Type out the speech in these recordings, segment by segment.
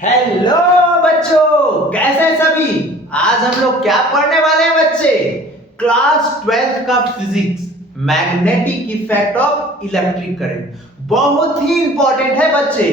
Hello बच्चों, कैसे हैं सभी। आज हम लोग क्या पढ़ने वाले हैं बच्चे। क्लास 12th का physics, magnetic effect of electric current. बहुत ही इंपॉर्टेंट है बच्चे,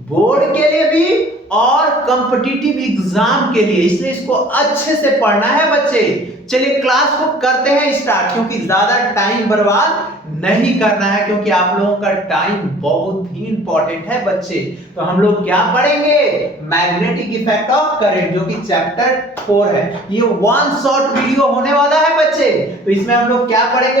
बोर्ड के लिए भी और कॉम्पिटिटिव एग्जाम के लिए, इसलिए इसको अच्छे से पढ़ना है बच्चे। चलिए क्लास को करते हैं स्टार्ट, क्योंकि ज्यादा टाइम बर्बाद नहीं करना है, क्योंकि आप लोगों का टाइम बहुत ही इंपॉर्टेंट है बच्चे। तो हम लोग क्या पढ़ेंगे, मैग्नेटिक इफेक्ट ऑफ करंट, जो कि चैप्टर 4 है। ये वन शॉर्ट वीडियो होने वाला है बच्चे। तो इसमें हम लोग क्या पढ़ेंगे,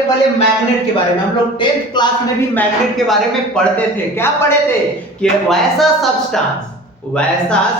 पहले मैग्नेट के बारे में। हम लोग 10th क्लास में भी मैग्नेट के बारे में पढ़ते थे। क्या पढ़े थे कि वैसा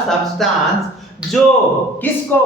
सब्सटेंस जो किसको,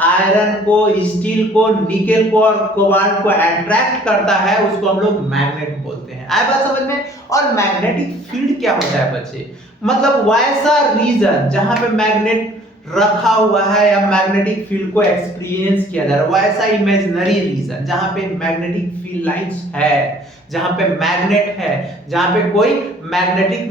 आयरन को, स्टील को, निकेल को और कोबाल्ट को अट्रैक्ट करता है, उसको हम लोग मैग्नेट बोलते हैं। आए बात समझ में। और मैग्नेटिक फील्ड क्या होता है बच्चे, मतलब वैसा रीजन जहां पे मैग्नेट रखा हुआ है या मैग्नेटिक फील्ड को एक्सपीरियंस किया जा रहा है, वैसा इमेजिनरी रीजन जहां पे मैग्नेटिक फील्ड लाइंस है, जहां पे मैग्नेट है, जहां पे कोई मैग्नेटिक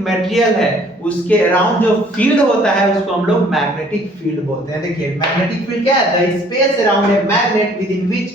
मटेरियल है, उसके अराउंड जो फील्ड होता है उसको हम लोग मैग्नेटिक फील्ड बोलते हैं। देखिए मैग्नेटिक फील्ड क्या है, the space around a magnet with in which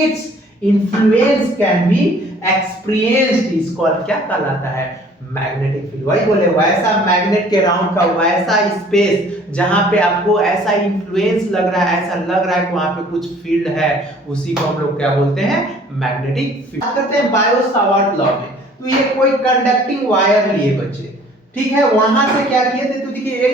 its influence can be experienced is called, क्या कहलाता है, मैग्नेटिक फील्ड। वही बोले वैसा मैग्नेट के राउंड का वैसा स्पेस जहां पे आपको ऐसा इन्फ्लुएंस लग रहा है, ऐसा लग रहा है कि वहां पे कुछ फील्ड है, उसी को हम लोग क्या बोलते हैं, मैग्नेटिक फील्ड। बात करते हैं बायो-सावर्ट लॉ में। तो ये कोई कंडक्टिंग वायर लिए बच्चे, ठीक है, वहां से क्या किए थे, तो देखिए ये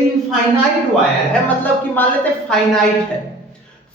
इनफाइनाइट वायर है, मतलब कि मान लेते फाइनाइट है,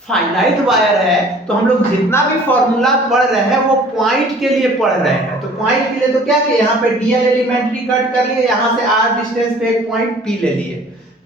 फाइनाइट वायर है। तो हम लोग जितना भी फॉर्मूला पढ़ रहे हैं वो पॉइंट के लिए पढ़ रहे हैं। तो पॉइंट के लिए तो क्या किया, यहाँ पे डीएल एलिमेंट्री कट कर लिए, यहाँ से आर डिस्टेंस पे एक पॉइंट पी ले लिए,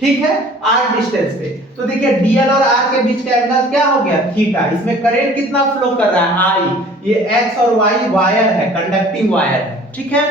ठीक है, आर डिस्टेंस पे। तो देखिए डीएल और आर के बीच का एंगल क्या हो गया, थीटा। इसमें करंट कितना फ्लो कर रहा है, आई। ये एक्स और वाई वायर है, कंडक्टिंग वायर है, ठीक है।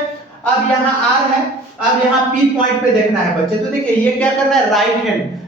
अब यहाँ आर है, अब यहाँ पी पॉइंट पे देखना है बच्चे। तो देखिए ये क्या करना है, right hand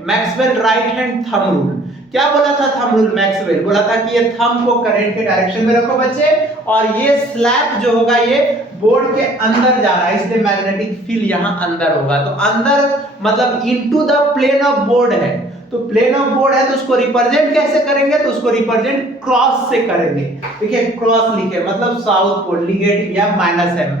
Maxwell right hand thumb rule. क्या बोला था थंब रूल, मैक्सवेल बोला था कि ये थंब को करंट के डायरेक्शन में रखो बच्चे, और ये स्लैब जो होगा ये बोर्ड के अंदर जा रहा है, इसलिए मैग्नेटिक फील्ड यहाँ अंदर होगा। तो अंदर मतलब into the plane of board है, तो प्लेन ऑफ बोर्ड है, तो उसको रिप्रेजेंट कैसे करेंगे, तो उसको रिप्रेजेंट क्रॉस से करेंगे। देखिए क्रॉस लिखे मतलब साउथ पोल, नेगेटिव या माइनस एम।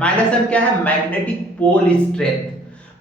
माइनस एम क्या है, मैग्नेटिक पोल स्ट्रेंथ।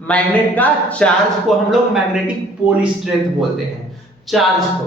मैग्नेट का चार्ज को हम लोग मैग्नेटिक पोल स्ट्रेंथ बोलते हैं, चार्ज को।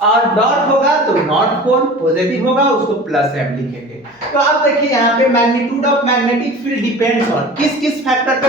और डॉट होगा तो नॉर्थ पोल, पॉजिटिव होगा उसको प्लस एम लिखेंगे। तो अब देखिए यहाँ पे magnitude of magnetic field depends on, किस किस फैक्टर पे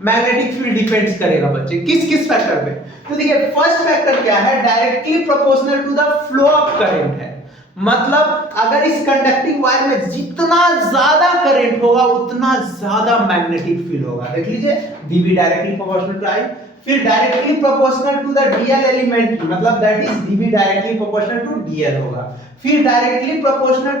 मैग्नेटिक फील्ड डिपेंड्स करेगा बच्चे, किस किस फैक्टर पे। तो देखिए फर्स्ट फैक्टर क्या है, directly proportional to the flow of current है। मतलब अगर इस कंडक्टिंग वायर में जितना ज्यादा करंट होगा उतना ज्यादा मैग्नेटिक फील्ड होगा। देख लीजिए dV directly proportional to I। फिर directly proportional to the dl element, मतलब that is dV directly proportional to dl होगा। फिर directly proportional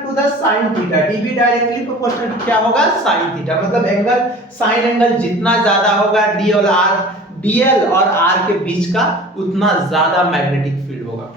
to the sin theta, dV directly proportional to क्या होगा, sin थीटा। मतलब एंगल, sin एंगल जितना ज्यादा होगा dl और r के बीच का, उतना ज्यादा मैग्नेटिक फील्ड होगा।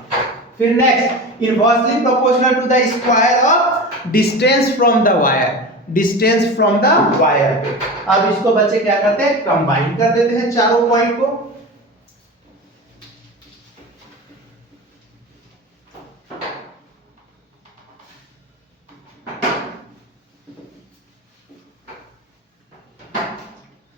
फिर next, inversely proportional to the square of distance from the wire, distance from the wire पे। अब इसको बच्चे क्या करते हैं, कंबाइन कर देते हैं चारों पॉइंट को।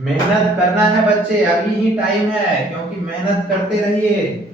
मेहनत करना है बच्चे, अभी ही टाइम है, क्योंकि मेहनत करते रहिए।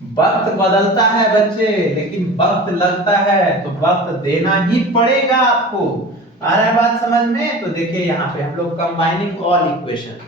वक्त बदलता है बच्चे, लेकिन वक्त लगता है, तो वक्त देना ही पड़ेगा आपको। आ रहा है बात समझ में। तो देखिए यहाँ पे हम लोग कंबाइनिंग ऑल इक्वेशन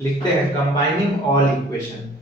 लिखते हैं, combining all equation.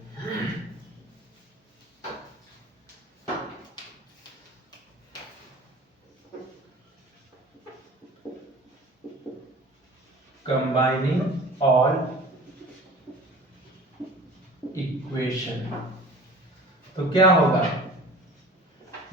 Combining all equation, तो क्या होगा,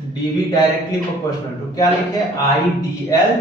dV डायरेक्टली प्रोपोर्शनल टू क्या लिखे, I dl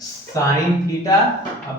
sin थीटा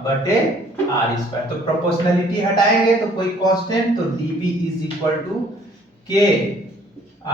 बटे r स्क्वायर। तो प्रोपोर्शनलिटी हटाएंगे तो कोई कांस्टेंट, तो dV is equal to k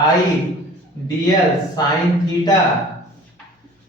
I dl sin theta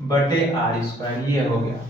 बटे r स्क्वायर, ये हो गया।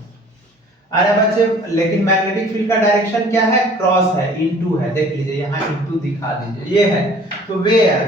आ रहा है बच्चे, लेकिन मैग्नेटिक फील्ड का डायरेक्शन क्या है, क्रॉस है, इनटू है, देख लीजिए यहाँ इनटू दिखा दीजिए, ये है। तो वेयर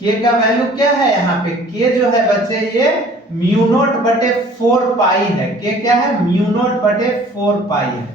के का वैल्यू क्या है, यहाँ पे के जो है बच्चे ये म्यू नॉट बटे 4 पाई है। के क्या है, म्यू नॉट बटे 4 पाई है,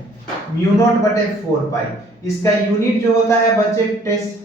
म्यू नॉट बटे 4 पाई। इसका यूनिट जो होता है बच्चे टेस्ट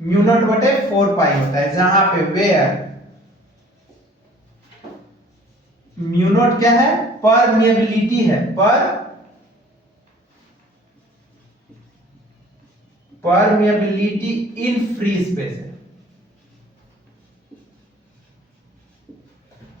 म्यू नॉट बटे 4 पाई होता है, जहां पे वेयर म्यू नॉट क्या है, परमिएबिलिटी है, परमिएबिलिटी इन फ्री स्पेस है।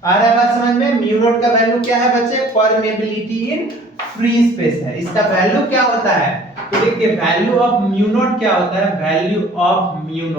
आ रहा है बात समझ में? म्यू नॉट का वैल्यू क्या है बच्चे, परमिएबिलिटी इन फ्री स्पेस है। इसका वैल्यू क्या होता है, तो देखिए वैल्यू ऑफ म्यू नॉट क्या होता है, वैल्यू ऑफ म्यू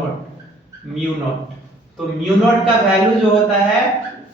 नॉट, तो म्यू नॉट का वैल्यू जो होता है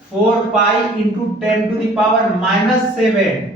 4 pi into 10 to the power -7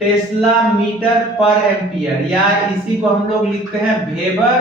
tesla metre per ampere, या इसी को हम लोग लिखते हैं weber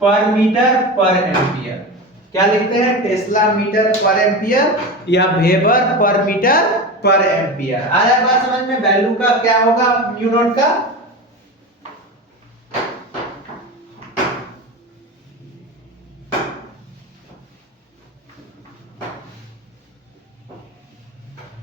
per metre per ampere. क्या लिखते हैं, टेस्ला मीटर पर एम्पियर या weber per metre per ampere. आया बात समझ में? वैल्यू का क्या होगा म्यू नॉट का,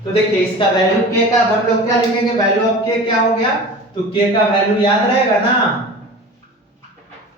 तो देखिए इसका वैल्यू के का हम लोग क्या लिखेंगे, वैल्यू ऑफ के क्या हो गया, तो के का वैल्यू याद रहेगा ना,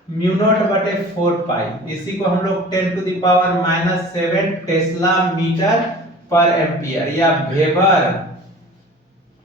म्यू नॉट बटे 4 पाई, इसी को हम लोग 10 to the power -7 tesla metre per ampere या weber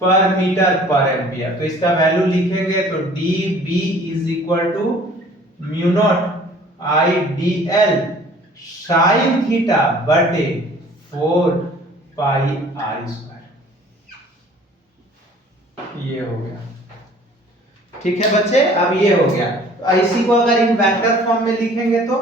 per metre per ampere. तो इसका वैल्यू लिखेंगे तो dB is equal to mu nought I dl sin theta बटे 4 पाई r स्क्वायर, ये हो गया। ठीक है बच्चे, अब ये हो गया। तो इसी को अगर इन वेक्टर फॉर्म में लिखेंगे तो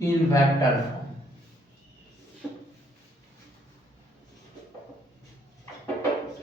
इन वेक्टर फॉर्म,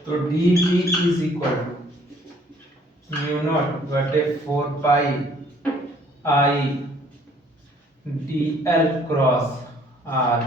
तो dB is equal to mu nought बटे 4 pi I dl cross r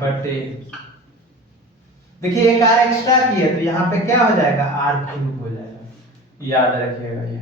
बटे, देखिए एक r एक्स्ट्रा की है तो यहाँ पे क्या हो जाएगा, r क्यूब हो जाएगा, याद रखिएगा ये।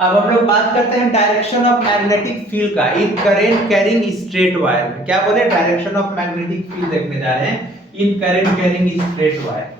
अब हम लोग बात करते हैं डायरेक्शन ऑफ मैग्नेटिक फील्ड का इन करंट कैरिंग स्ट्रेट वायर में। क्या बोले, डायरेक्शन ऑफ मैग्नेटिक फील्ड देखने जा रहे हैं इन करंट कैरिंग स्ट्रेट वायर।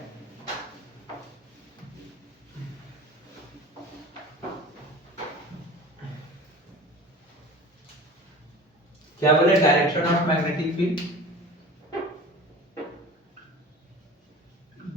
क्या बोले, direction of magnetic field,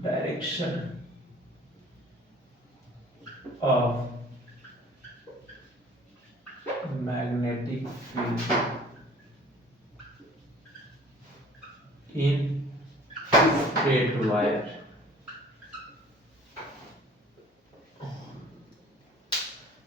direction of magnetic field in straight wire.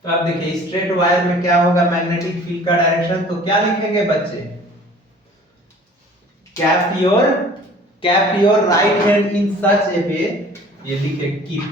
तो आप देखिए स्ट्रेट वायर में क्या होगा मैग्नेटिक फील्ड का डायरेक्शन, तो क्या लिखेंगे बच्चे, keep your right hand in such a way, ये लिखे keep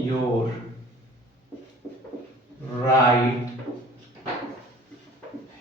your right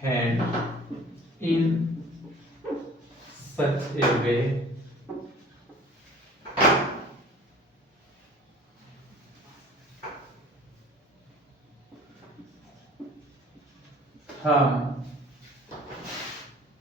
hand in such a way thumb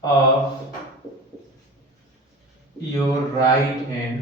of your right hand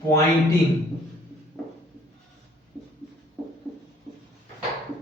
pointing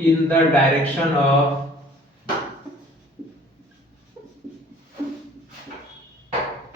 in the direction of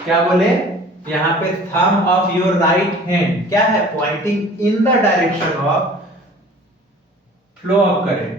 क्या बोले, यहां पे thumb of your right hand क्या है, pointing in the direction of flow of current.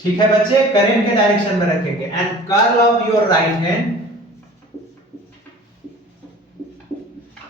ठीक है बच्चे, current के डायरेक्शन में रखेंगे। And curl of your right hand,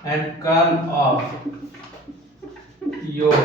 and curl of your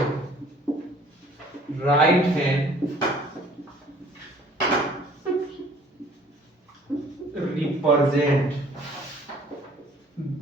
right hand represent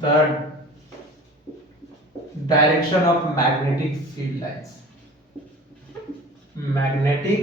the direction of magnetic field lines. Magnetic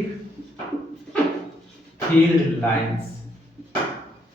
field lines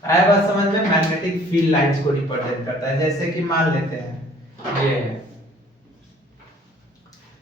आया बात समझ में? मैग्नेटिक फील्ड लाइंस को रिप्रेजेंट करता है। जैसे कि मान लेते हैं ये है,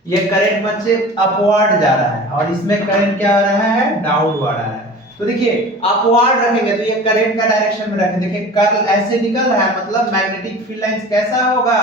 ये करंट बच्चे अपवर्ड जा रहा है और इसमें करंट क्या आ रहा है? डाउनवर्ड आ रहा है। तो देखिए अपवर्ड रखेंगे तो ये करंट का डायरेक्शन में रखें, देखिए कर्ल ऐसे निकल रहा है, मतलब मैग्नेटिक फील्ड लाइंस कैसा होगा?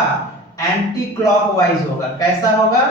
एंटी क्लॉकवाइज होगा। कैसा होगा?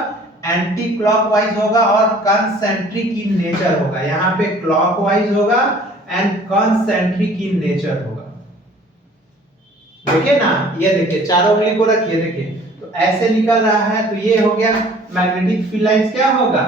एंटी क्लॉकवाइज होगा और कंसेंट्रिक इन नेचर होगा। यहाँ पे क्लॉकवाइज होगा एंड कंसेंट्रिक इन नेचर होगा। देखिए ना, ये देखिए चारों उंगली को रखिए, देखिए तो ऐसे निकल रहा है, तो ये हो गया मैग्नेटिक फील्ड लाइंस। क्या होगा?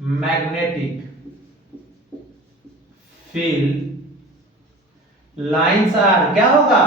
मैग्नेटिक फील्ड लाइंस आर क्या होगा?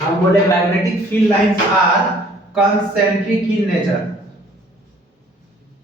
हम बोले magnetic field lines are concentric in nature.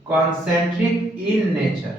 Concentric in nature,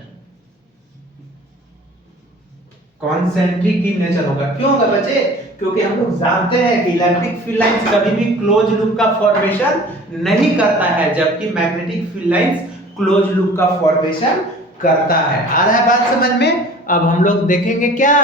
concentric in nature होगा। क्यों होगा बच्चे? क्योंकि हम लोग जानते हैं कि इलेक्ट्रिक फील्ड लाइंस कभी भी क्लोज लूप का फॉर्मेशन नहीं करता है, जबकि magnetic field lines close loop का फॉर्मेशन करता है। आ रहा है बात समझ में? अब हम लोग देखेंगे क्या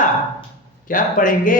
क्या पढ़ेंगे?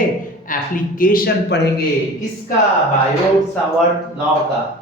एप्लीकेशन पढ़ेंगे। किसका? बायोट-सावर्त लॉ का।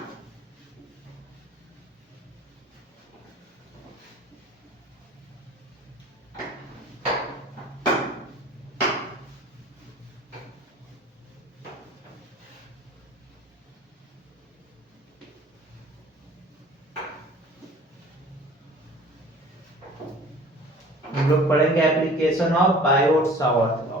हम लोग पढ़ेंगे application of Biot Savart law.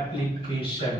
Application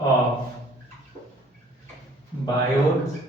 of Biot Savart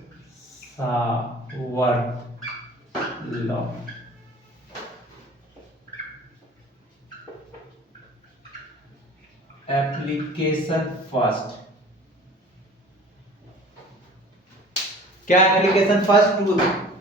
law. Application first. क्या application first?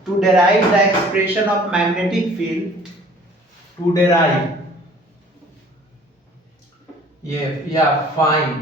To derive the expression of magnetic field. To derive ये या फाइंड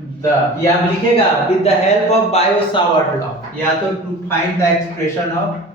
द, या आप लिखेगा with the help of Biot Savart law, या तो to find the expression of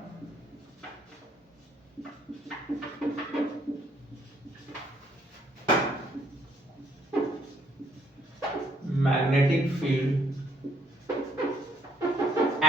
magnetic field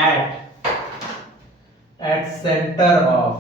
at center of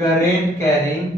current carrying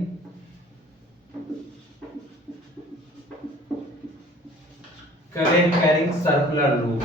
circular loop।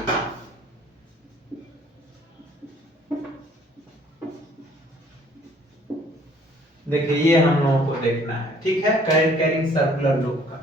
देखिए ये हम लोगों को देखना है, ठीक है, करंट कैरिंग सर्कुलर लूप का।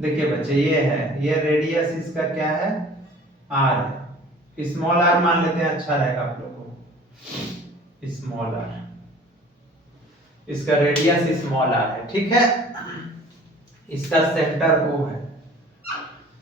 देखिए बच्चे ये है, ये रेडियस इसका क्या है? आर है। स्मॉल आर मान लेते हैं, अच्छा रहेगा आप लोगों को। स्मॉल आर, इसका रेडियस स्मॉल आर है, ठीक है। इसका सेंटर ओ है।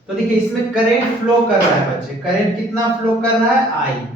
तो देखिए इसमें करंट फ्लो कर रहा है बच्चे। करंट कितना फ्लो कर रहा है? आई।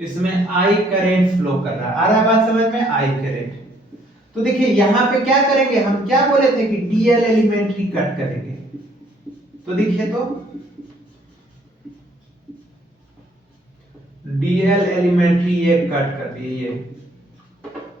इसमें आई करंट फ्लो कर रहा है। आ रहा है बात समझ में? I current. तो देखिए यहां पे क्या करेंगे, हम क्या बोले थे कि डीएल एलिमेंट्री कट करेंगे। तो देखिए तो डीएल एलिमेंट्री ये कट कर दिए। ये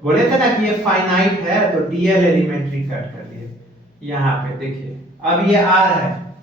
बोले थे ना कि ये फाइनाइट है, तो डीएल एलिमेंट्री कट कर दिए। यहां पे देखिए अब ये आर है,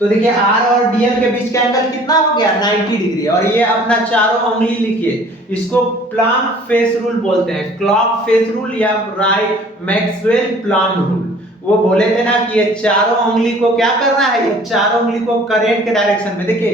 तो तो देखिए आर और डीएल के बीच का एंगल कितना हो गया 90 डिग्री। और ये अपना चारों उंगली लिखिए, इसको प्लाम फेस रूल बोलते हैं, क्लॉक फेस रूल या राइट मैक्सवेल प्लाम रूल। वो बोले थे ना कि ये चारों उंगली को क्या करना है, ये चारों उंगली को करेंट के डायरेक्शन में। देखिए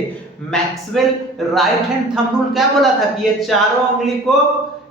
Maxwell right hand thumb rule क्या बोला था कि ये चारों उंगली को,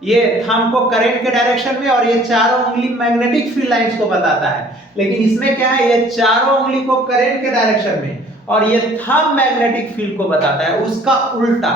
ये थंब को करंट के डायरेक्शन में, और ये चारों उंगली मैग्नेटिक फील्ड लाइंस को बताता है। लेकिन इसमें क्या है, ये चारों उंगली को करंट के डायरेक्शन में और ये थंब मैग्नेटिक फील्ड को बताता है, उसका उल्टा।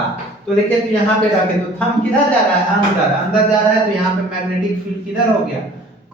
तो देखिए तो यहाँ पे रखे तो थंब किधर जा रहा है, अंदर अंदर जा रहा है, तो यहाँ पे मैग्नेटिक फील्ड किधर हो गया,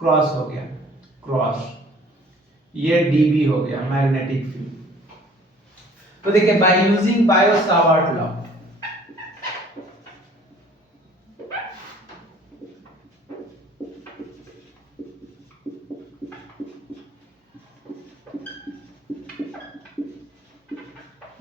क्रॉस हो गया, क्रॉस। ये डीबी हो गया मैग्नेटिक फील्ड। तो देखिए बाय यूजिंग बायो-सावर्ट लॉ,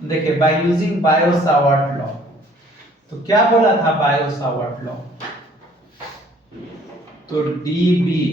देखिए बाय यूजिंग बायो-सावर्ट लॉ, तो क्या बोला था बायो-सावर्ट लॉ, तो डीबी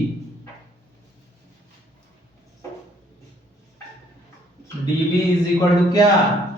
इज इक्वल टू क्या,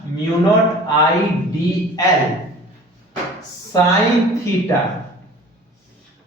mu not I D L sine theta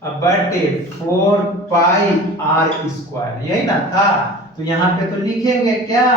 बटे 4 पाई आर स्क्वायर, यही ना था। तो यहां पे तो लिखेंगे क्या,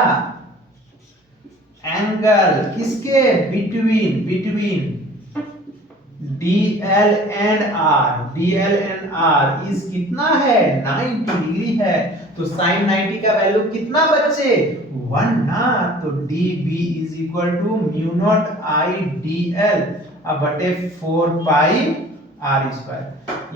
एंगल किसके, between DL and R is कितना है 90 डिग्री है। तो sin 90 का वैल्यू कितना बच्चे 1 ना। तो DB is equal to mu not I DL बटे 4 पाई R स्क्वायर।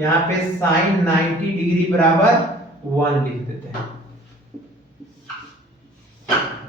यहाँ पे sin 90 डिग्री बराबर 1 लिख देते हैं।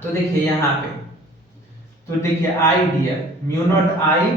तो देखिए यहाँ पे, तो देखिए आई डीएल म्यू नॉट आई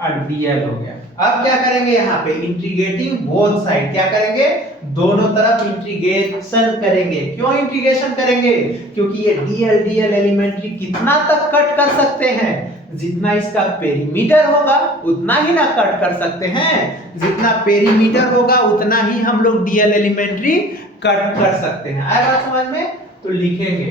और डीएल हो गया। अब क्या करेंगे, यहाँ पे इंटीग्रेटिंग बोथ साइड, क्या करेंगे, दोनों तरफ इंटीग्रेशन करेंगे। क्यों इंटीग्रेशन करेंगे, क्योंकि ये डीएल एलिमेंट्री कितना तक कट कर सकते हैं, जितना इसका पेरीमीटर होगा उतना ही ना कट कर सकते हैं। जितना पेरीमीटर होगा उतना ही हम लोग डीएल एलिमेंट्री कट कर सकते हैं। आया बात समझ में। तो लिखेंगे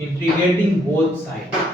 इंटीग्रेटिंग बोथ साइड,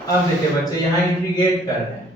अब देखिए बच्चे यहाँ इंटीग्रेट कर रहे हैं,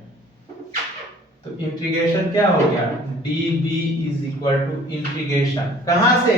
तो इंटीग्रेशन क्या हो गया, dB is equal to integration कहां से,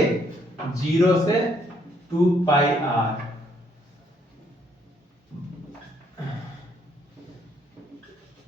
0 से 2 pi r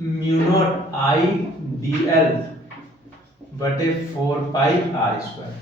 mu not I dl बटे 4 पाई r स्क्वायर।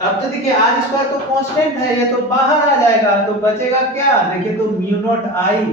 अब तो देखिए आर स्क्वायर तो कांस्टेंट है, ये तो बाहर आ जाएगा, तो बचेगा क्या, देखिए तो म्यू नॉट आई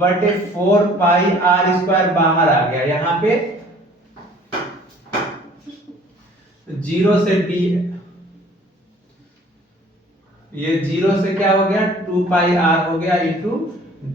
बटे 4 पाई आर स्क्वायर बाहर आ गया। यहाँ पे 0 से d, ये 0 से क्या हो गया 2 पाई आर हो गया इंटू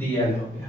dl हो गया।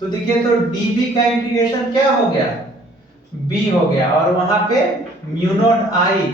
तो देखिए तो db का इंटीग्रेशन क्या हो गया, b हो गया, और वहां पे म्यू नॉट आई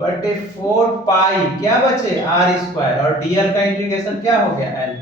बटे 4 पाई क्या बचे आर स्क्वायर, और dl का इंटीग्रेशन क्या हो गया l,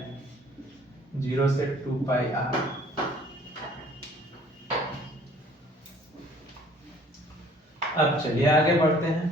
0 से 2 पाई r। अब चलिए आगे बढ़ते हैं।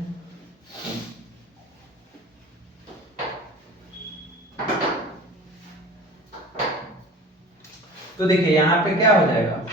तो देखिए यहाँ पे क्या हो जाएगा,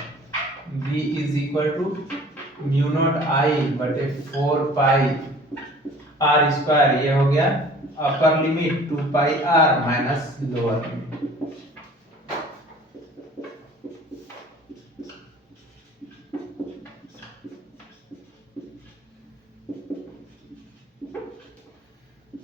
b is equal to mu not I बटे 4 पाई आर स्क्वायर, ये हो गया upper limit 2 pi r minus lower limit.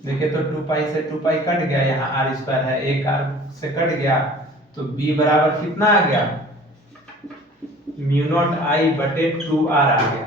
देखिए तो 2 पाई से 2 पाई कट गया, यहाँ आर स्क्वायर है, एक आर से कट गया, तो b बराबर कितना आ गया, म्यू नॉट आई बटे 2r आ गया,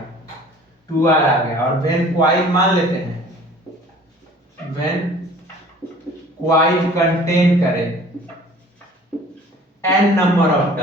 2r आ गया। और व्हेन कॉइल मान लेते हैं, व्हेन कॉइल कंटेन करे n नंबर ऑफ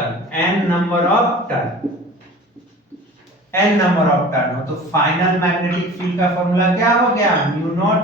टर्न हो, तो फाइनल मैग्नेटिक फील्ड का फॉर्मूला क्या हो गया, म्यू नॉट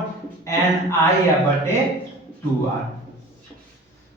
n i बटे 2r,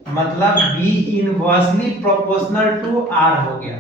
मतलब b inversely proportional to r हो गया।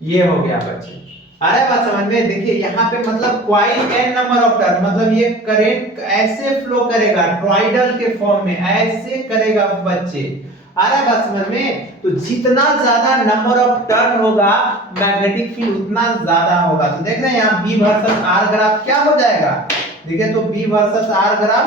ये हो गया बच्चे। आ रहा है बात समझ में? देखिए यहाँ पे मतलब coil n number of turn, मतलब ये करंट ऐसे फ्लो करेगा टॉरॉइडल के फॉर्म में, ऐसे करेगा बच्चे। आ रहा है बात समझ में? तो जितना ज्यादा नंबर ऑफ टर्न होगा मैग्नेटिक फील्ड उतना ज्यादा होगा। तो देख रहे हैं यहाँ B वर्सेस R ग्राफ क्या हो जाएगा? देखिए तो B वर्सेस R ग्राफ,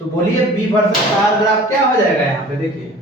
तो बोलिए B वर्सेस R ग्राफ क्या हो जाएगा? यहाँ पे देखिए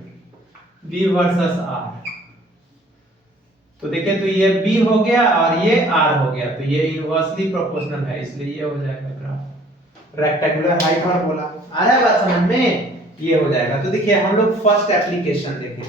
B वर्सेस R, तो देखिए तो ये B हो गया और ये R हो गया, तो ये इनवर्सली प्रोपोर्शनल है, इसलिए ये हो जाएगा ग्राफ रेक्टेंगुलर हाइपरबोला। आ रहा है बात समझ में? ये हो जाएगा। तो देखिए हम लोग फर्स्ट एप्लीकेशन देखें,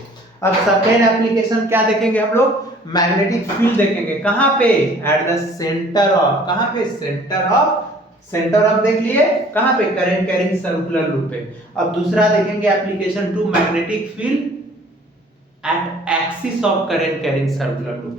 अब सेकेंड एप्लीकेशन क्या देखेंगे हम लोग? मैग्नेटिक फील्ड देखेंगे। कहां पे? एट द सेंटर ऑफ, कहां पे? सेंटर ऑफ, सेंटर ऑफ देख लिए कहां पे? करंट कैरिंग सर्कुलर लूप पे। अब दूसरा देखेंगे application to magnetic field at axis of current carrying circular loop।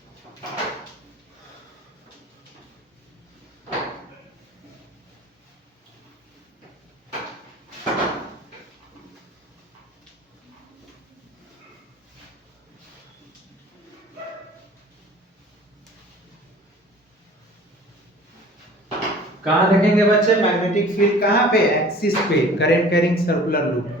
कहां देखेंगे बच्चे? मैग्नेटिक फील्ड कहां पे? एक्सिस पे, करंट कैरिंग सर्कुलर लूप पे।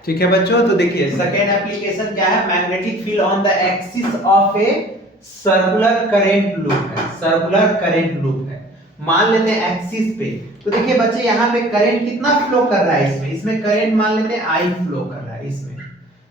ठीक है बच्चों, तो देखिए सेकेंड एप्लीकेशन क्या है? Magnetic field on the axis of a circular current loop है, सर्कुलर करंट लूप है, मान लेते हैं एक्सिस पे। तो देखिए बच्चे यहाँ पे करंट कितना फ्लो कर रहा है? इसमें करंट मान लेते हैं I फ्लो कर रहा है, इसमें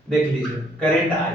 देख लीजिए करंट I।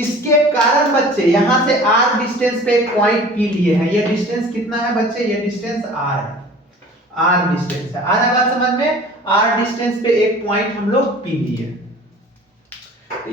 इसके कारण बच्चे यहाँ से R डिस्टेंस पे एक पॉइंट P लिए हैं। ये डिस्टेंस कितना है बच्चे? ये डिस्टेंस R है, R डिस्टेंस है। आ रहा है बात समझ में? R डिस्टेंस पे एक पॉइंट हम लोग P लिए।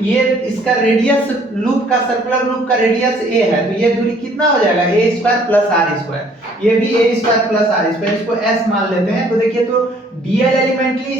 ये इसका रेडियस, लूप का, सर्कुलर लूप का रेडियस a है, तो ये दूरी कितना हो जाएगा? a square plus r square. ये भी a square plus r square, इसको s मान लेते हैं। तो देखिए तो dl एलिमेंट्री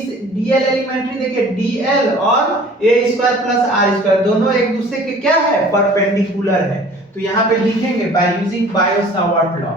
देखिए dl और a square plus r square दोनों एक दूसरे के क्या है? परपेंडिकुलर है। तो यहाँ पे लिखेंगे by using Biot Savart law,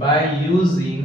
by using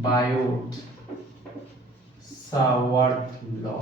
Biot Savart law.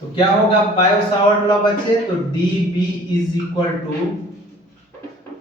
तो क्या होगा बायो-सावर्ट लॉ बच्चे? तो dB is equal to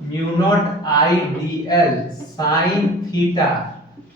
mu nought I dl sine theta,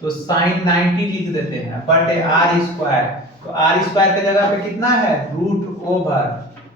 तो साइन 90 लिख देते हैं, बटे r स्क्वायर। तो r स्क्वायर की जगह पे कितना है? Root over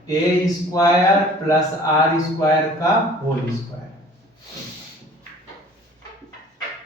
a square plus r square का होल स्क्वायर।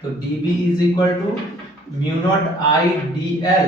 तो dB is equal to mu nought I dl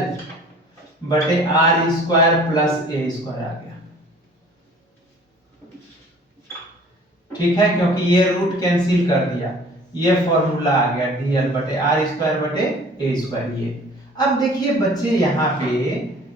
बटे r square plus a square आ गया। ठीक है, क्योंकि ये रूट कैंसिल कर दिया, ये फॉर्मूला आ गया dl बटे r स्क्वायर बटे a स्क्वायर। ये अब देखिए बच्चे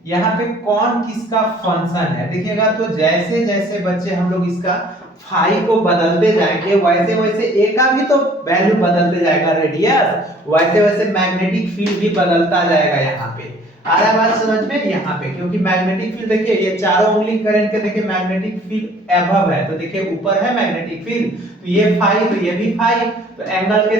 यहाँ पे कौन किसका फंक्शन है देखिएगा। तो जैसे जैसे बच्चे हम लोग इसका फाई को बदलते जाएंगे वैसे वैसे ए का भी तो वैल्यू बदलते जाएगा, रेडियस, वैसे वैसे मैग्नेटिक फील्ड भी बदलता जाएगा। यहाँ पे आ रहा है बात समझ में? यहाँ पे क्योंकि मैग्नेटिक फील्ड देखिए ये चारों उंगली करंट के देखिए मैग्नेटिक फील्ड अबव है, तो देखिए ऊपर है मैग्नेटिक फील्ड, तो ये फाई तो ये भी फाई, तो एंगल के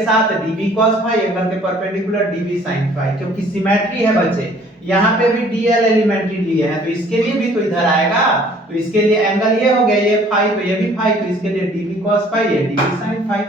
साथ dB cos फाई, एंगल के परपेंडिकुलर dB sin फाई, क्योंकि सिमेट्री है बच्चे। यहाँ पे भी dl एलिमेंट्री लिए हैं, तो इसके लिए भी तो इधर आएगा, तो इसके लिए एंगल ये हो गया, ये फाई तो ये भी फाई, तो इसके लिए dB cos फाई, ये dB sin फाई।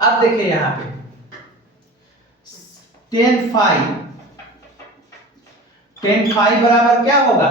अब देखिए यहाँ पे tan फाई बराबर क्या होगा?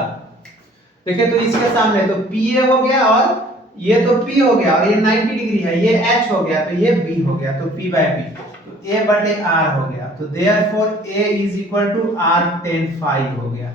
देखिए तो इसके सामने तो PA हो गया और ये तो P हो गया और ये 90 डिग्री है, ये H हो गया तो ये B हो गया, तो P बाय P, तो A बटे R हो गया, तो therefore A is equal to R tan phi हो गया।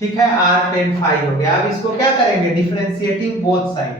ठीक है, R tan फाई हो गया। अब इसको क्या करेंगे? Differentiating both side.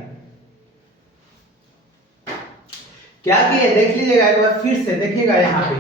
क्या किए देख लीजिएगा एक बार फिर से, देखिएगा यहाँ पे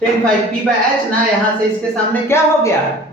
tan phi P by H ना, यहाँ से इसके सामने क्या हो गया?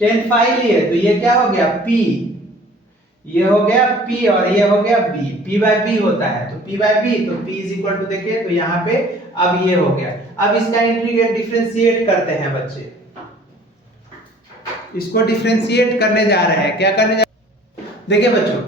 tan फाई लिए तो ये क्या हो गया? P, ये हो गया P और ये हो गया B, P बाय B होता है, तो P बाय B, तो P इज इक्वल टू देखिए तो यहाँ पे अब ये हो गया। अब इसका इंटीग्रेट डिफरेंशिएट करते हैं बच्चे, इसको डिफरेंशिएट करने जा रहे हैं। क्या करने जा देखिए बच्चों,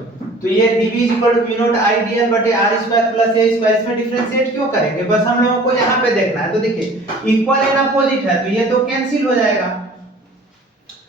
तो ये dv is equal to mu not I dl बटे r square plus a square. इसमें डिफरेंशिएट क्यों करेंगे, बस हम लोगों को यहाँ पे देखना है। तो देखिए इक्वल एंड अपोजिट है तो ये तो कैंसिल हो जाएगा,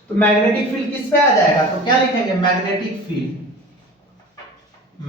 तो मैग्नेटिक फील्ड किस पे आ जाएगा, तो क्या लिखेंगे, मैग्नेटिक फील्ड,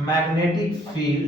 मैग्नेटिक फील्ड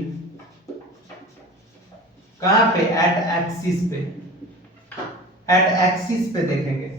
कहां पे, एट एक्सिस पे, एट एक्सिस पे देखेंगे,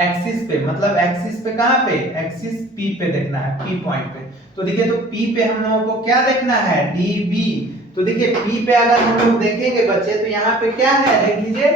एक्सिस पे मतलब एक्सिस पे कहां पे, एक्सिस P पे देखना है, P पॉइंट पे। तो देखिए तो P पे हम लोगों को क्या देखना है, dB। तो देखिए P पे अगर हम लोग देखेंगे बच्चे तो यहाँ पे क्या है, देख लीजिए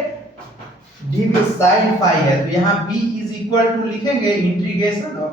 dB sin phi है, तो यहाँ B इज इक्वल टू लिखेंगे integration of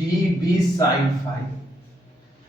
dB sin phi,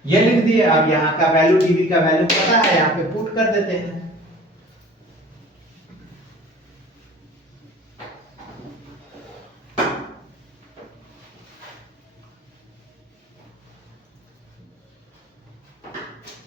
ये लिख दिए। अब यहाँ का वैल्यू dB का वैल्यू पता है, यहाँ पे पुट कर देते हैं।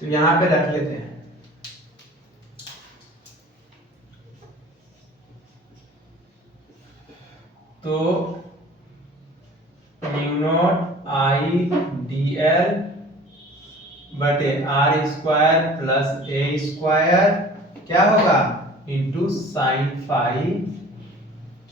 तो यहां पे रख लेते हैं, तो म्यू नॉट आई dl बटे r square plus a square क्या होगा, into sine phi,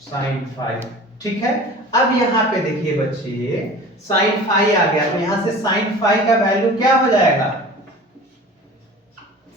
sine phi. ठीक है, अब यहाँ पे देखिए बच्चे साइन फाई आ गया, तो यहां से साइन फाई का वैल्यू क्या हो जाएगा,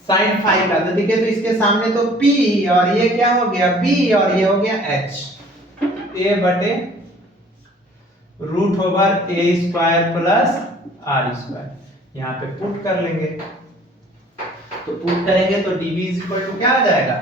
साइन फाई का। तो देखिए तो इसके सामने तो P और ये क्या हो गया B और ये हो गया H, a बटे root over a square plus r square, यहाँ पे पुट कर लेंगे। तो पुट करेंगे तो dv इज इक्वल टू क्या आ जाएगा,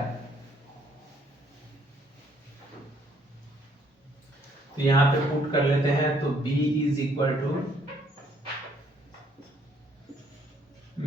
तो यहाँ पे पुट कर लेते हैं, तो b is equal to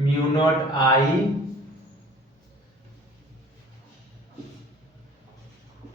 mu not I,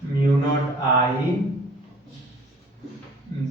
mu not I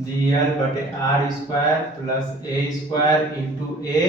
dl बटे r square plus a square into a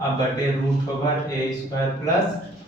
अब बटे root over a square plus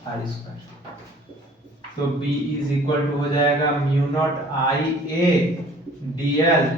r square. तो b इज इक्वल टू हो जाएगा mu not I a dl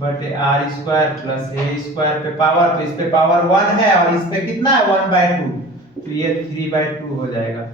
बटे r square plus a square पे power, तो इस पे पावर 1 है और इस पे कितना है 1/2, तो ये 3/2 हो जाएगा,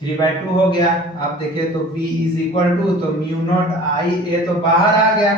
3/2 हो गया। अब देखिए तो b इज इक्वल टू, तो म्यू नॉट आई a तो बाहर आ गया,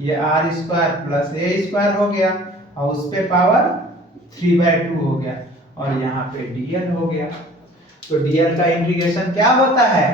ये r square plus a square हो गया और उस पे पावर 3/2 हो गया और यहाँ पे dl हो गया। तो dl का इंटीग्रेशन क्या होता है,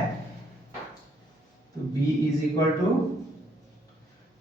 तो b is equal to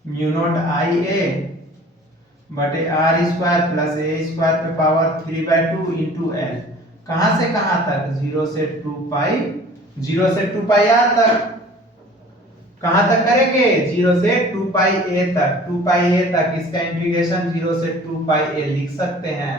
mu not I a बटे r square plus a square पे पावर 3/2 इंटू l, कहां से कहां तक, 0 से 2 पाई, 0 से 2 पाई r तक, कहां तक करेंगे, 0 से 2 पाई a तक, 2 पाई a तक, इसका इंटीग्रेशन 0 से 2 पाई a लिख सकते हैं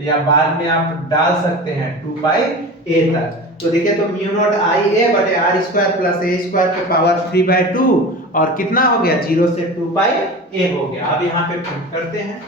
या बाद में आप डाल सकते हैं 2 पाई a तक। तो देखिए तो म्यू नॉट आई a बटे r square plus a square पे पावर 3/2 और कितना हो गया, 0 से 2 पाई a हो गया। अब यहाँ पे पुट करते हैं,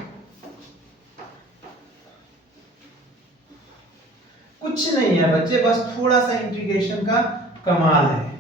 कुछ नहीं है बच्चे, बस थोड़ा सा इंटीग्रेशन का कमाल है।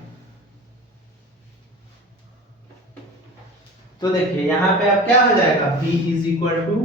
तो देखिए यहाँ पे अब क्या हो जाएगा, b इज इक्वल टू,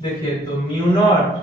देखिए तो म्यू नॉट,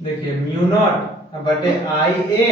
देखिए म्यू नॉट बटे आई ए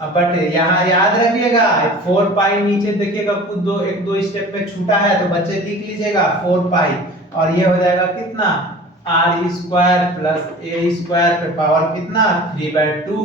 अब बटे, यहाँ याद रखिएगा 4 पाई नीचे देखिएगा कुछ दो एक दो स्टेप में छूटा है तो बच्चे लिख लीजिएगा 4 पाई और ये हो जाएगा कितना, r square plus a square पे पावर कितना 3/2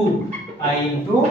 I into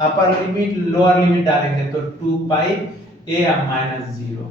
upper limit lower limit डालेंगे तो 2 पाई a माइनस 0,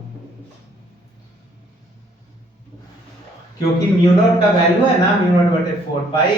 क्योंकि म्यू नॉट का वैल्यू है ना म्यू नॉट बटे 4 पाई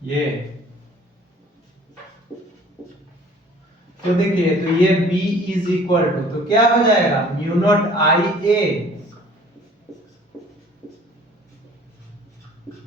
ये। तो देखिए तो ये b इज इक्वल टू, तो क्या हो जाएगा mu not I a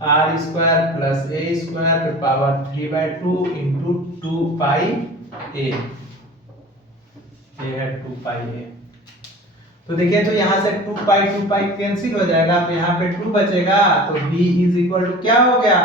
r square plus a square पे पावर 3/2 इंटू 2 पाई a, ये है 2 पाई a। तो देखिए तो यहां से 2 पाई कैंसिल हो जाएगा तो यहाँ पे 2 बचेगा, तो b इज इक्वल टू क्या हो गया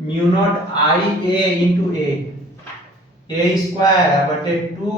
mu naught I a into a square बटे 2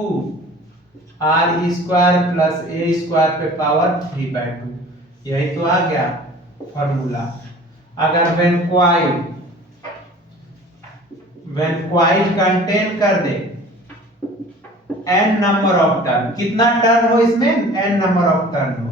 r square plus a square पे पावर 3/2, यही तो आ गया फॉर्मूला। अगर when coil कंटेन कर दे n नंबर ऑफ टर्न, कितना टर्न हो इसमें, n नंबर ऑफ टर्न हो,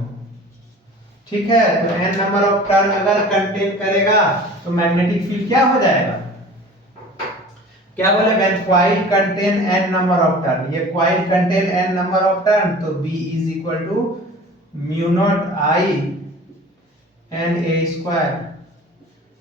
ठीक है। तो n नंबर ऑफ टर्न अगर कंटेन करेगा तो मैग्नेटिक फील्ड क्या हो जाएगा, क्या बोले, when coil contain n number of turn, ये coil contain n number of turn, तो B is equal to mu naught I n a square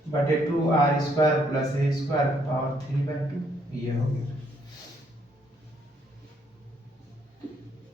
बटे 2 r square plus a square power 3/2, ये हो गया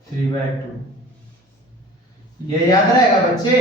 3/2। ये याद रहेगा बच्चे।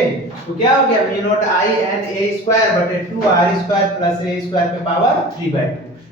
तो क्या हो गया, mu nought I n a square बटे 2 r square plus a square पे पावर 3/2।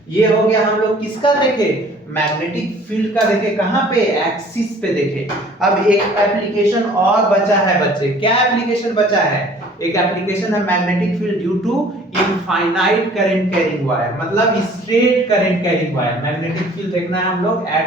ये हो गया हम लोग किसका देखे, मैग्नेटिक फील्ड का देखे, कहां पे, एक्सिस पे देखे। अब एक एप्लीकेशन और बचा है बच्चे, क्या एप्लीकेशन बचा है, एक एप्लीकेशन है magnetic field due to infinite current carrying wire, मतलब straight current carrying wire. Magnetic field देखना है हम लोग at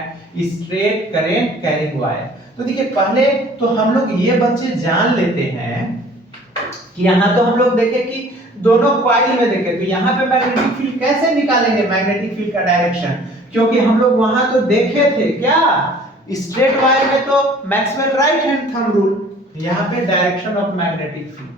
straight current carrying wire. तो देखिए पहले तो हम लोग ये बच्चे जान लेते हैं कि यहाँ तो हम लोग देखे कि दोनों कॉइल में देखे, तो यहाँ पे मैग्नेटिक फील्ड कैसे निकालेंगे, मैग्नेटिक फील्ड का डायरेक्शन, क्योंकि हम लोग वहां तो देखे थे क्या, स्ट्रेट वायर में तो Maxwell right hand thumb rule, यहाँ पे direction of magnetic field,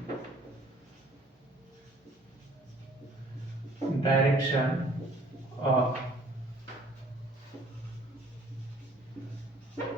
direction of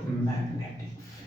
magnetic field,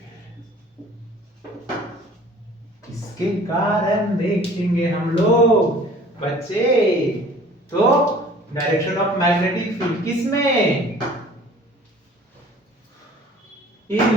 इसके कारण देखेंगे हम लोग बच्चे। तो डायरेक्शन ऑफ मैग्नेटिक फील्ड किसमें, इन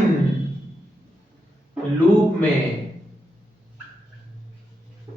लूप में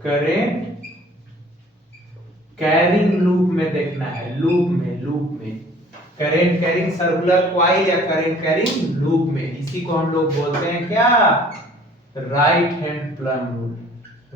करेंट कैरिंग लूप में देखना है, लूप में करेंट कैरिंग सर्कुलर कॉइल या करेंट कैरिंग लूप में, इसी को हम लोग बोलते हैं क्या, right hand palm rule,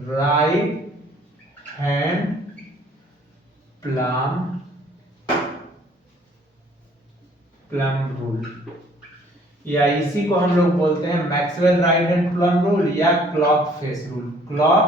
right hand palm rule, या इसी को हम लोग बोलते हैं Maxwell right hand palm rule या clock face rule, clock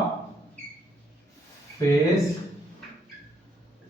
face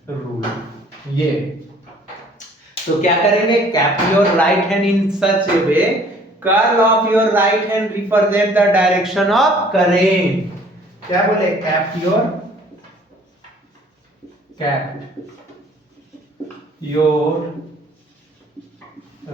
rule. ये तो क्या करेंगे, cup your right hand in such a way, curl of your right hand represent the direction of current, क्या बोले, cap your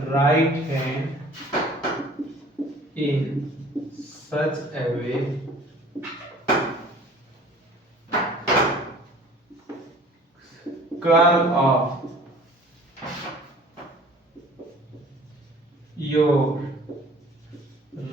right hand in such a way curl of your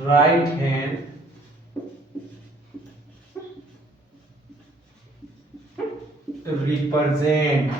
right hand represent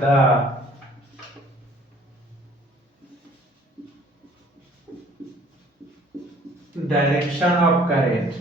the direction of current,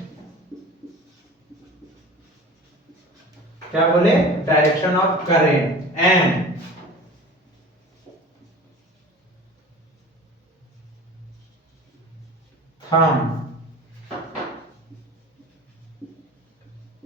क्या बोले, direction of current, and thumb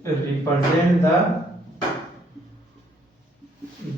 represent the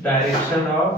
direction of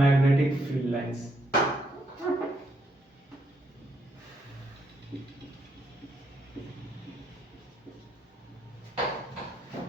magnetic field lines।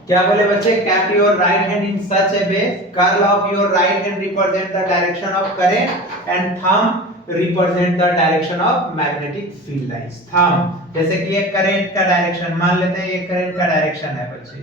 क्या बोले बच्चे, keep your right hand in such a way, curl of your right hand represent the direction of current and thumb represent the direction of magnetic field lines. Thumb जैसे कि ये current का direction मान लेते हैं, ये करंट का direction है बच्चे,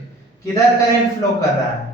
किधर करंट फ्लो कर रहा है,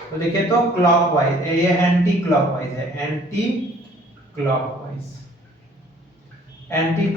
तो देखिए तो क्लॉकवाइज, ये एंटी क्लॉकवाइज है, एंटी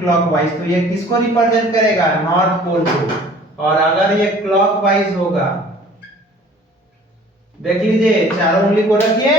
क्लॉकवाइज, तो ये किसको रिप्रेजेंट करेगा, नॉर्थ पोल को। और अगर ये क्लॉकवाइज होगा, देख लीजिए चारों उंगली को रखिए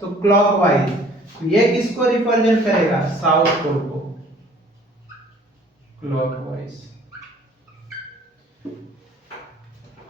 तो क्लॉकवाइज, तो ये किसको रिप्रेजेंट करेगा, साउथ पोल को, क्लॉकवाइज।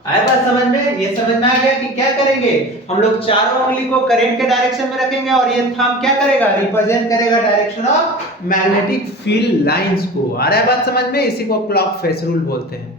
आया बात समझ में? ये समझ में आ गया कि क्या करेंगे हम लोग, चारों उंगली को करंट के डायरेक्शन में रखेंगे और ये थंब क्या करेगा, रिप्रेजेंट करेगा direction of magnetic field lines को। आ रहा है बात समझ में? इसी को क्लॉक फेस रूल बोलते हैं।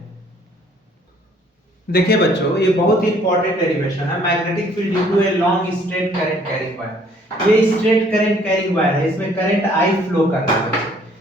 देखिए बच्चों, ये बहुत ही इंपॉर्टेंट डेरिवेशन है। Magnetic field due to a long straight current carrying wire. ये स्ट्रेट करंट कैरिंग वायर है, इसमें करंट आई फ्लो कर रहा है।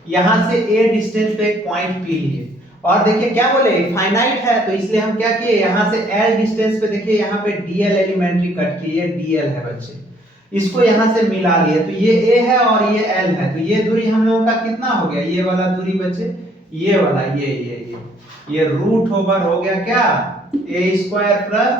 यहां से ए डिस्टेंस पे एक पॉइंट पी लिए और देखिए क्या बोले, फाइनाइट है, तो इसलिए हम क्या किए, यहां से एल डिस्टेंस पे देखिए यहां पे डीएल एलिमेंट्री कट की, ये डीएल है बच्चे, इसको यहां से मिला लिए, तो ये ए है और ये एल है, तो ये दूरी हम लोगों का कितना हो गया, ये वाला दूरी बच्चे, ये वाला ये रूट ओवर हो गया क्या, ए स्क्वायर प्लस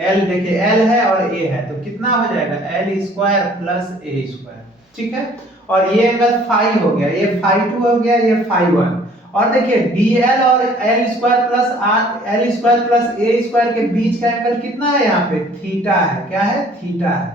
एल, देखिए एल है और ए है, तो कितना हो जाएगा L square plus a square, ठीक है। और ये एंगल फाई हो गया, ये फाई 2 हो गया, ये फाई 1। और देखिए dl और l square plus r l square plus a square के बीच का एंगल कितना है, यहाँ पे थीटा है, क्या है, थीटा है,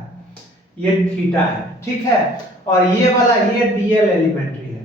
ये थीटा है, ठीक है। और ये वाला ये dl एलिमेंट्री है,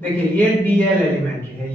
देखिए ये dl एलिमेंट्री है,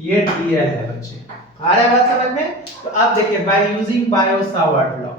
ये dl है बच्चे। आ रहा है बात समझ में? तो आप देखिए bye using Biot Savart law,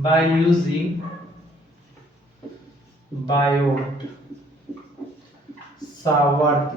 bye using Biot Savart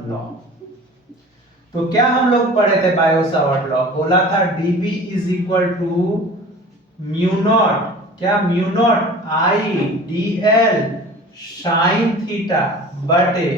law, तो क्या हम लोग पढ़े थे बायो-सावर्ट लॉ, बोला था dB is equal to mu nought, क्या mu not I dl sine theta बटे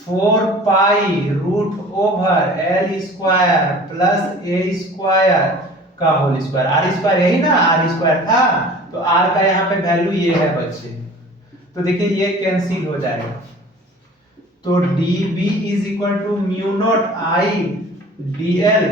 4 pi root over l square plus a square का होल स्क्वायर, r स्क्वायर यही ना, r स्क्वायर था, तो r का यहाँ पे वैल्यू ये है बच्चे, तो देखिए ये कैंसिल हो जाएगा, तो dB is equal to mu not I dl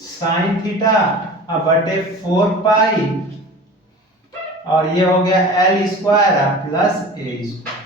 sine theta बटे 4 पाई और ये हो गया l square plus a square.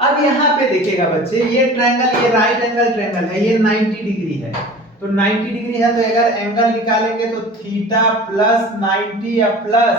अब यहाँ पे देखिएगा बच्चे, ये ट्रायंगल, ये राइट एंगल ट्रायंगल है, ये 90 डिग्री है, तो 90 डिग्री है, तो अगर एंगल निकालेंगे तो थीटा प्लस 90 या plus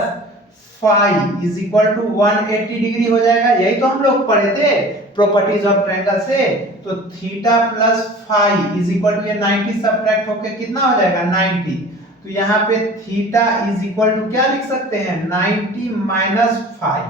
phi is equal to 180 degree हो जाएगा। यही तो हम लोग पढ़े थे प्रॉपर्टीज ऑफ ट्रायंगल से, तो theta plus phi is equal to ये 90 सब्ट्रैक्ट होके कितना हो जाएगा 90, तो यहाँ पे थीटा इज इक्वल टू क्या लिख सकते हैं 90 माइनस फाई,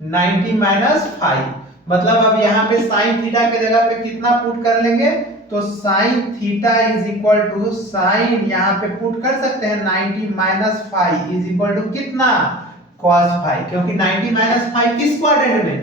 90 माइनस फाई, मतलब अब यहाँ पे साइन थीटा के जगह पे कितना पुट कर लेंगे, तो sine theta is equal to sine यहाँ पे पुट कर सकते हैं 90 minus phi is equal to कितना cos फाई, क्योंकि 90 माइनस फाई किस क्वाड्रेंट में,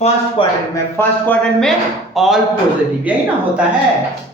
फर्स्ट क्वाड्रेंट में, फर्स्ट क्वाड्रेंट में ऑल पॉजिटिव यही ना होता है।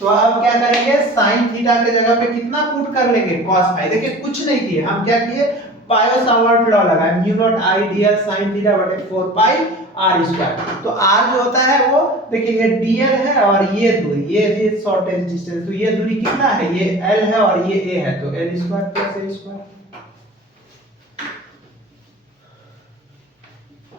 तो अब क्या करेंगे, साइन थीटा के जगह पे कितना पुट कर लेंगे cos फाई, देखिए कुछ नहीं किए हम, क्या किए बायो-सावर्ट लॉ लगाए, mu naught I dl sin theta बटे 4 पाई r स्क्वायर, तो r जो होता है वो देखिए ये dl है और ये दूरी, ये शॉर्टेज डिस्टेंस, तो ये दूरी कितना है, ये l है और ये a है, तो l square plus a square.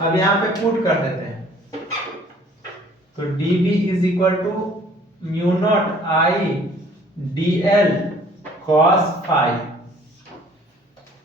अब यहाँ पे पुट कर देते हैं, तो dB is equal to mu not I dl cos phi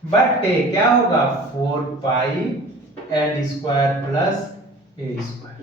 बटे क्या होगा 4 pi l square plus a square,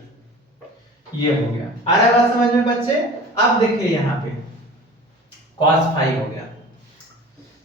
ये हो गया। आ रहा है बात समझ में बच्चे? अब देखिए यहाँ पे cos फाई हो गया,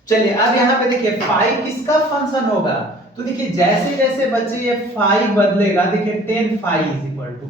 चलिए अब यहाँ पे देखिए फाई किसका फंक्शन होगा, तो देखिए जैसे जैसे बच्चे ये फाई बदलेगा, देखिए tan phi is equal to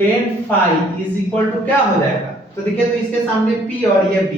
tan phi is equal to क्या हो जाएगा, तो देखिए तो इसके सामने p और ये b,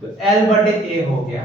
तो l बटे a हो गया,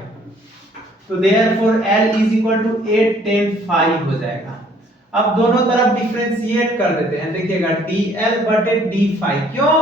तो therefore l is equal to a tan phi हो जाएगा। अब दोनों तरफ डिफरेंशिएट कर देते हैं, देखिएगा dl बटे d फाई, क्यों,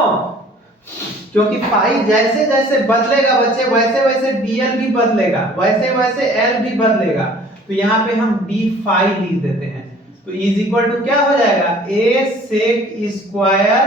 क्योंकि फाई जैसे जैसे बदलेगा बच्चे वैसे वैसे dl भी बदलेगा, वैसे वैसे l भी बदलेगा, तो यहाँ पे हम d फाई लिख देते हैं, तो इज इक्वल टू क्या हो जाएगा a sec स्क्वायर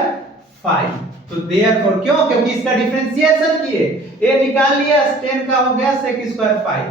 फाई, तो देयरफॉर क्यों, क्योंकि इसका डिफरेंशिएशन किए, a निकाल लिया tan का हो गया sec स्क्वायर फाई,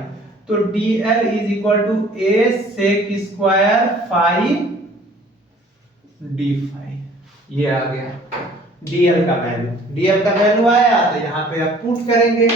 तो dl is equal to a sec square phi d phi, ये आ गया dl का वैल्यू, dl का वैल्यू आया, तो यहाँ पे आप पुट करेंगे,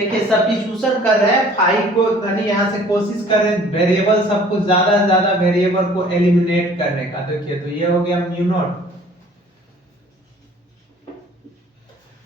देखिए सब्स्टिट्यूशन कर रहे हैं फाई को, यानी यहाँ से कोशिश कर रहे हैं वेरिएबल सबको ज्यादा से ज्यादा वेरिएबल को एलिमिनेट करने का। देखिए तो ये हो गया म्यू नॉट।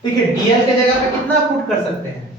देखिए डीएल के जगह पे कितना पुट कर सकते हैं,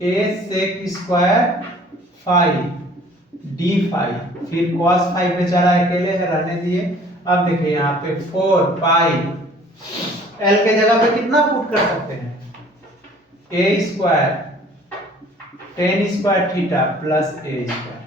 a sec square phi d phi, फिर कॉस फाई बेचारा अकेले है रहने दिए। अब देखिए यहाँ पे 4 पाई एल के जगह पे कितना पुट कर सकते हैं, a square tan square theta plus a square,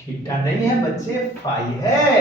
theta नहीं है बच्चे फाई है।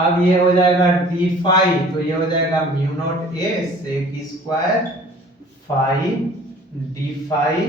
अब ये हो जाएगा डी फाई, तो ये हो जाएगा mu naught a sec square phi d phi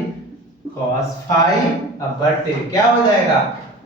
cos phi. अब बटे क्या हो जाएगा,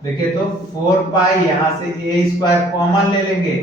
देखिए तो 4 पाई, यहां से ए स्क्वायर कॉमन ले लेंगे।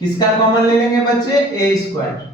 किसका कॉमन ले लेंगे बच्चे, ए स्क्वायर।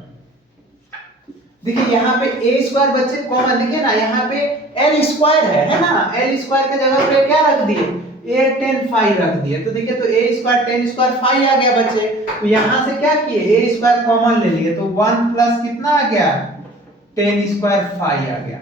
देखिए यहाँ पे ए स्क्वायर बच्चे कॉमन, देखिए ना यहाँ पे एल स्क्वायर है ना, एल स्क्वायर के जगह पे क्या रख दिए, ए टेन फाई रख दिए। तो देखिए तो ए स्क्वायर टेन स्क्वायर फाई आ गया बच्चे। तो यहाँ से क्या किए, ए स्क्वायर कॉमन ले लिए, तो 1 प्लस कितना आ गया, टेन स्क्वायर फाई आ गया।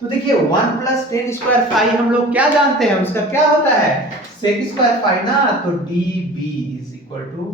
तो देखिए 1 प्लस टेन स्क्वायर फाई हम लोग क्या जानते हैं, उसका क्या होता है, सेक स्क्वायर फाई ना। तो d B is equal to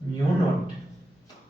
mu not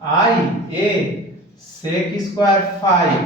I a sec square phi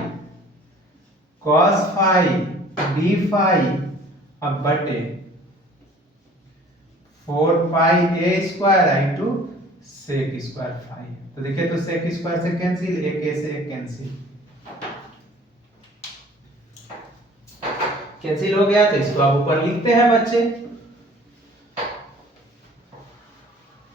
cos phi d phi अब बटे 4 pi a square into sec square phi. तो देखिए तो सेक स्क्वायर से कैंसिल, एक ए से एक कैंसिल, कैंसिल हो गया। तो इसको आप ऊपर लिखते हैं बच्चे,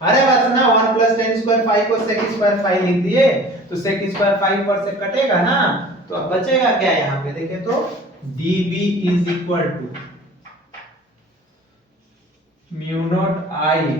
अरे बस ना 1 प्लस टेन स्क्वायर फाई को सेक स्क्वायर फाई लिख दिए, तो सेक स्क्वायर फाई ऊपर से कटेगा ना, तो अब बचेगा क्या यहाँ पे, देखे तो d B is equal to mu not I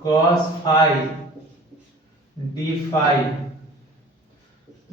cos phi d phi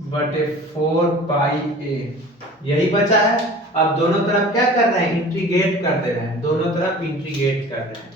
बटे 4 पाई ए, यही बचा है। अब दोनों तरफ क्या कर रहे हैं, इंटीग्रेट कर दे रहे हैं, दोनों तरफ इंटीग्रेट कर रहे हैं।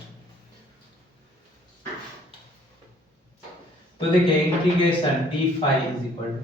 तो देखिए integration d phi is equal to,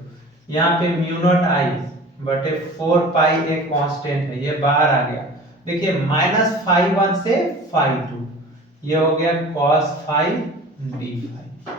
यहाँ पे म्यू नॉट आई बटे 4 पाई ए कांस्टेंट है, ये बाहर आ गया। देखिए माइनस फाई 1 से फाई 2, ये हो गया cos फाई डी फाई।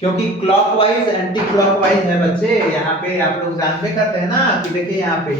क्योंकि क्लॉकवाइज एंटी क्लॉकवाइज है बच्चे, यहाँ पे आप लोग जानते करते हैं ना कि देखिए यहाँ पे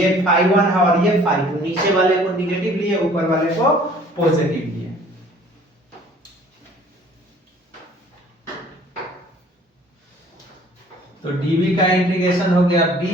ये फाई 1 है और ये फाई 2, नीचे वाले को निगेटिव लिए ऊपर वाले को पॉजिटिव लिए। तो dv का इंटीग्रेशन हो गया b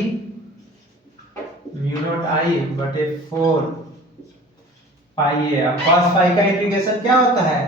म्यू नॉट आई बटे 4 पाई ए। अब cos फाई का इंटीग्रेशन क्या होता है,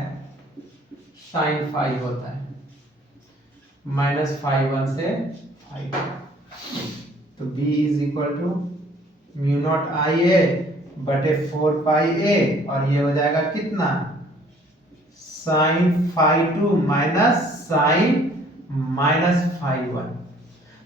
sin फाई होता है, माइनस फाई 1 से फाई 2। तो b is equal to mu not I a बटे 4 पाई ए, और ये हो जाएगा कितना, sin phi 2 minus sin minus phi 1।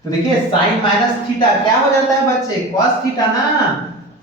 तो देखिए साइन माइनस थीटा क्या हो जाता है बच्चे, cos थीटा ना।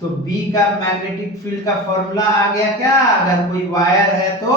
तो B का मैग्नेटिक फील्ड का फॉर्मूला आ गया क्या, अगर कोई वायर है तो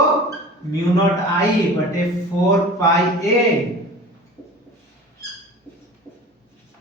म्यू नॉट आई बटे 4 पाई ए,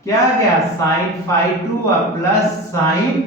क्या आ गया, sine phi 2 plus sine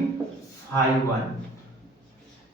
phi 1।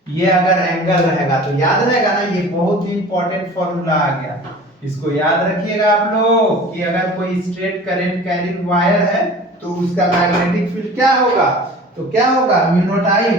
ये अगर एंगल रहेगा तो याद रहेगा ना, ये बहुत ही इंपॉर्टेंट फॉर्मूला आ गया, इसको याद रखिएगा आप लोग कि अगर कोई स्ट्रेट करंट कैरिंग वायर है तो उसका मैग्नेटिक फील्ड क्या होगा, तो क्या होगा म्यू नॉट आई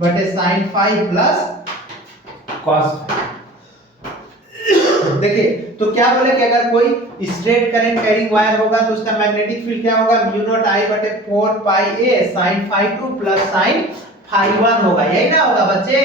बटे साइन फाई प्लस कॉस। देखिए तो क्या बोले कि अगर कोई स्ट्रेट करंट कैरिंग वायर होगा तो उसका मैग्नेटिक फील्ड क्या होगा, म्यू नॉट आई बटे 4 pi a sine phi 2 plus sine phi 1 होगा, यही ना होगा बच्चे।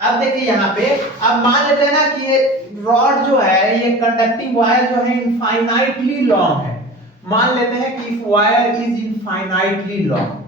अब देखिए यहाँ पे, अब मान लेते हैं ना कि ये रॉड जो है, ये कंडक्टिंग वायर जो है इनफाइनाइटली लॉन्ग है, मान लेते हैं कि if wire is infinitely long.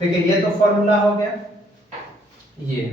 देखिए ये तो फॉर्मूला हो गया, ये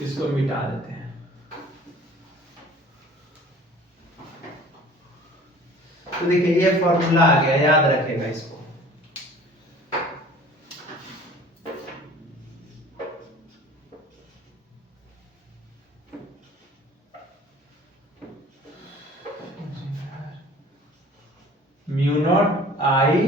इसको मिटा देते हैं। तो देखिए ये फॉर्मूला आ गया, याद रखेगा इसको। म्यू नॉट आई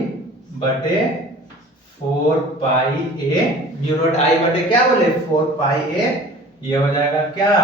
बटे 4 pi A, mu naught I बटे क्या बोले 4 पाई ए, ये हो जाएगा क्या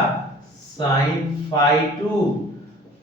साइन फाई 2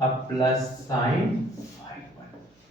अब प्लस साइन फाई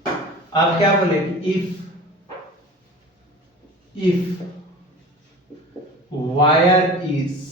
1। अब क्या बोले कि if wire is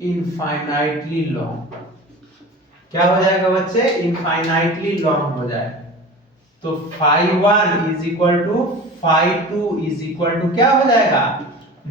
infinitely long, क्या हो जाएगा बच्चे इनफाइनाइटली लॉन्ग हो जाए, तो phi 1 is equal to phi 2 is equal to क्या हो जाएगा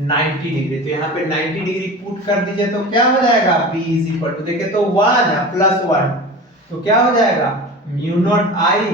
90 डिग्री। तो यहाँ पे 90 डिग्री पुट कर दीजिए तो क्या हो जाएगा P इज इक्वल टू देखिए तो 1 प्लस 1 तो क्या हो जाएगा म्यू नॉट आई,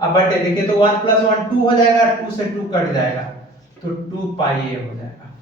अब बटे देखिए तो 1 प्लस 1 2 हो जाएगा, 2 से 2 कट जाएगा तो 2 पाई ए हो जाएगा,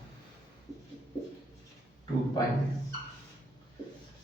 2 पाई ए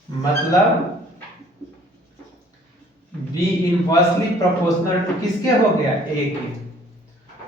मतलब B इनवर्सली प्रोपोर्शनल टू किसके हो गया A के,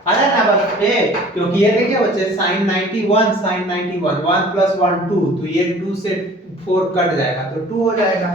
आ जाए ना बस A, क्योंकि ये देखिए बच्चे sin 91 sin 91 1 प्लस 1 2 तो ये 2 से 4 कट जाएगा तो 2 हो जाएगा।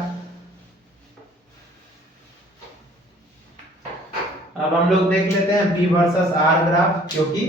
अब हम लोग देख लेते हैं B वर्सेस R ग्राफ, क्योंकि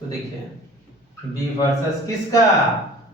तो देखिए B वर्सेस किसका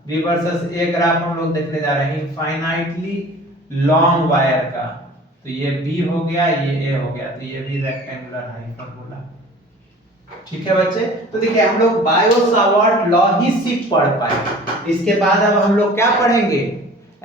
B वर्सेस A ग्राफ हम लोग देखने जा रहे हैं इनफाइनाइटली लॉन्ग वायर का, तो ये B हो गया ये A हो गया, तो ये भी रेक्टेंगुलर हाइपरबोला। ठीक है बच्चे, तो देखिए हम लोग बायो-सावर्ट लॉ ही सिर्फ पढ़ पाए, इसके बाद अब हम लोग क्या पढ़ेंगे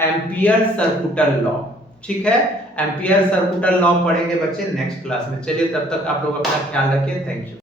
एम्पियर सर्कुटल लॉ। ठीक है, एम्पियर सर्कुटल लॉ पढ़ेंगे बच्चे नेक्स्ट क्लास में। चलिए तब तक आप लोग अपना ख्याल रखिए, थैंक यू।